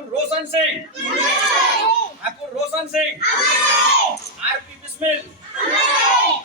Thakur Roshan Singh, Thakur Roshan Singh, RP Bismil,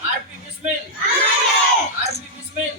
RP Bismil, RP Bismil,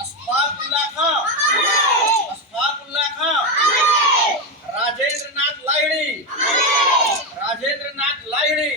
Ashfaqullah Khan, Ashfaqullah Khan, Rajendra Nath Lahiri, Rajendra Nath Lahiri,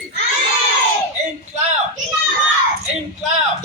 इनकलाब, इनकलाब,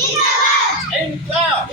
इनकलाब।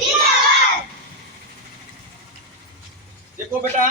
देखो बेटा,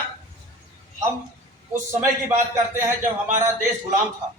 हम उस समय की बात करते हैं जब हमारा देश गुलाम था।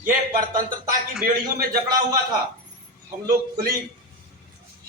ये परतंत्रता की बेड़ियों में जकड़ा हुआ था। हम लोग खुली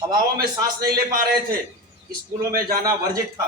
हवाओं में सांस नहीं ले पा रहे थे। स्कूलों में जाना वर्जित था।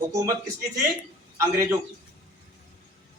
हुकूमत किसकी थी? अंग्रेजों की।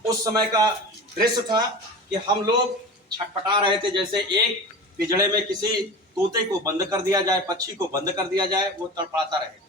उस समय का दृश्य था कि हम लोग छटपटा रहे थे, जैसे एक पिंजड़े में किसी तोते को बंद कर दिया जाए, पक्षी को बंद कर दिया जाए, वो तड़पड़ाता रहे।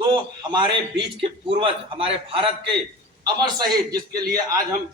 तो हमारे बीच के पूर्वज, हमारे भारत के अमर शहीद, जिसके लिए आज हम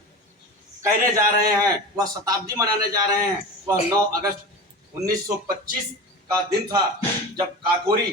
कहने जा रहे हैं, वह शताब्दी मनाने जा रहे हैं, वह 9 अगस्त 1925 का दिन था, जब काकोरी,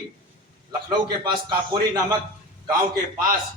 लखनऊ के पास काकोरी नामक गांव के पास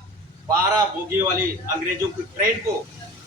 12 बोगी वाली अंग्रेजों की ट्रेन को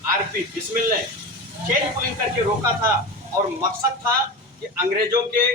आरपी बिस्मिल ने चेन पुलिंग करके रोका था। और मकसद था कि अंग्रेजों के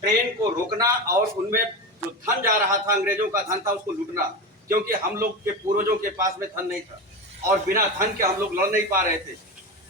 ट्रेन को रोकना और उनमें जो धन जा रहा था, अंग्रेजों का धन था, उसको लूटना। क्योंकि हम लोग के पूर्वजों के पास में धन नहीं था और बिना धन के हम लोग लड़ नहीं पा रहे थे।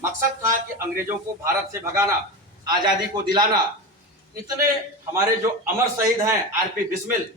मकसद था कि अंग्रेजों को भारत से भगाना, आजादी को दिलाना। इतने हमारे जो अमर शहीद हैं आरपी बिस्मिल,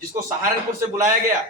जिसको सहारनपुर से बुलाया गया,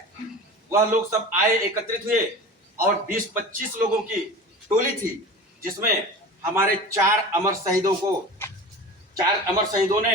वह लोग सब आए, एकत्रित हुए और 20-25 लोगों की टोली थी, जिसमें हमारे 4 अमर शहीदों ने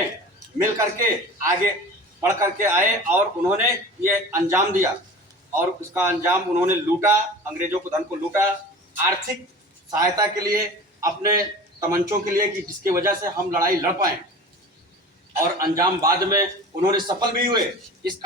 मिल करके आगे बढ़ करके आए और उन्होंने ये अंजाम दिया। और उसका अंजाम उन्होंने लूटा, अंग्रेजों को धन को लूटा, आर्थिक सहायता के लिए, अपने तमंचों के लिए, कि जिसकी वजह से हम लड़ाई लड़ पाए। और अंजाम बाद में उन्होंने सफल भी हुए। इस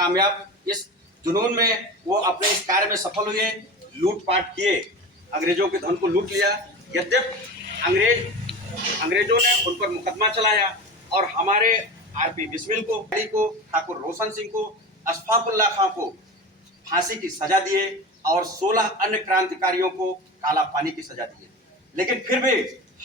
जुनून में वो अपने इस कार्य में सफल हुए, लूटपाट किए, अंग्रेजों के धन को लूट लिया। यद्यप अंग्रेजों ने उन पर मुकदमा चलाया और हमारे आरपी बिस्मिल को, ठाकुर रोशन सिंह को, अशफाकुल्लाह खां को फांसी की सजा दिए और 16 अन्य क्रांतिकारियों को काला पानी की सजा दिए। लेकिन फिर भी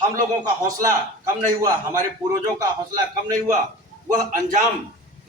हम लोगों का हौसला कम नहीं हुआ, हमारे पूर्वजों का हौसला कम नहीं हुआ। वह अंजाम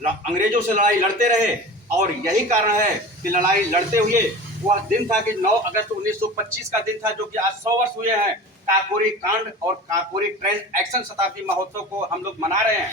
अंग्रेजों से लड़ाई लड़ते रहे और यही कारण है कि लड़ाई लड़ते हुए वह दिन था कि 9 अगस्त 1925 का दिन था, जो कि आज 100 वर्ष हुए हैं काकोरी कांड और काकोरी ट्रेन एक्शन शताब्दी महोत्सव को हम लोग मना रहे हैं।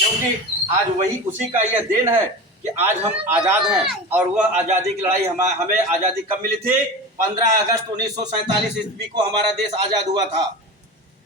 क्योंकि आज वही उसी का यह देन है कि आज हम आजाद हैं। और वह आजादी की लड़ाई हमें आजादी कब मिली थी? 15 अगस्त 1947 ईस्वी को हमारा देश आजाद हुआ था।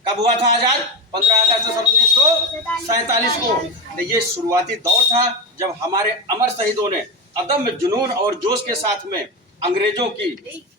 कब हुआ था आजाद? 15 अगस्त 1947 को। तो ये शुरुआती दौर था जब हमारे अमर शहीदों ने अदम्य जुनून और जोश के साथ में अंग्रेजों की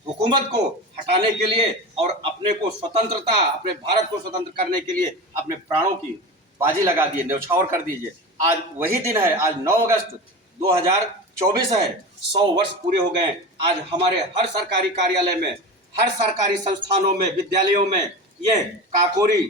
हुकूमत को हटाने के लिए और अपने को स्वतंत्रता, अपने भारत को स्वतंत्र करने के लिए अपने प्राणों की बाजी लगा दिए, न्यौछावर कर दीजिए। आज वही दिन है, आज 9 अगस्त 2024 है, 100 वर्ष पूरे हो गए। आज हमारे हर सरकारी कार्यालय में, हर सरकारी संस्थानों में, विद्यालयों में यह काकोरी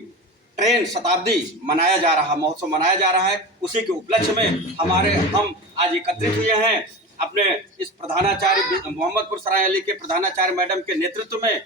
ट्रेन शताब्दी महोत्सव मनाया जा रहा है। उसी के उपलक्ष्य में हम आज एकत्रित हुए हैं। अपने इस प्रधानाचार्य मोहम्मदपुर सराय अली के प्रधानाचार्य मैडम के नेतृत्व में,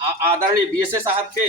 आदरणीय बीएसए साहब के,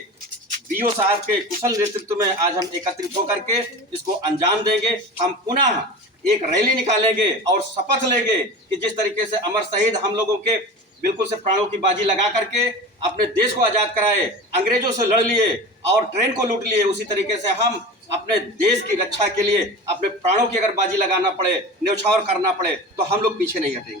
बीओ साहब के कुशल नेतृत्व में आज हम एकत्रित होकर के इसको अंजाम देंगे। हम पुनः एक रैली निकालेंगे और शपथ लेंगे कि जिस तरीके से अमर शहीद हम लोगों के बिल्कुल से प्राणों की बाजी लगा करके अपने देश को आजाद कराए, अंग्रेजों से लड़ लिए और ट्रेन को लूट लिए, उसी तरीके से हम अपने देश की रक्षा के लिए अपने प्राणों की अगर बाजी लगाना पड़े, न्यौछावर करना पड़े, तो हम लोग पीछे नहीं हटेंगे।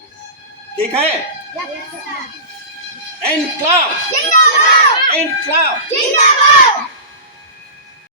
ठीक है? इनकलाब, इनकलाब, इनकलाब।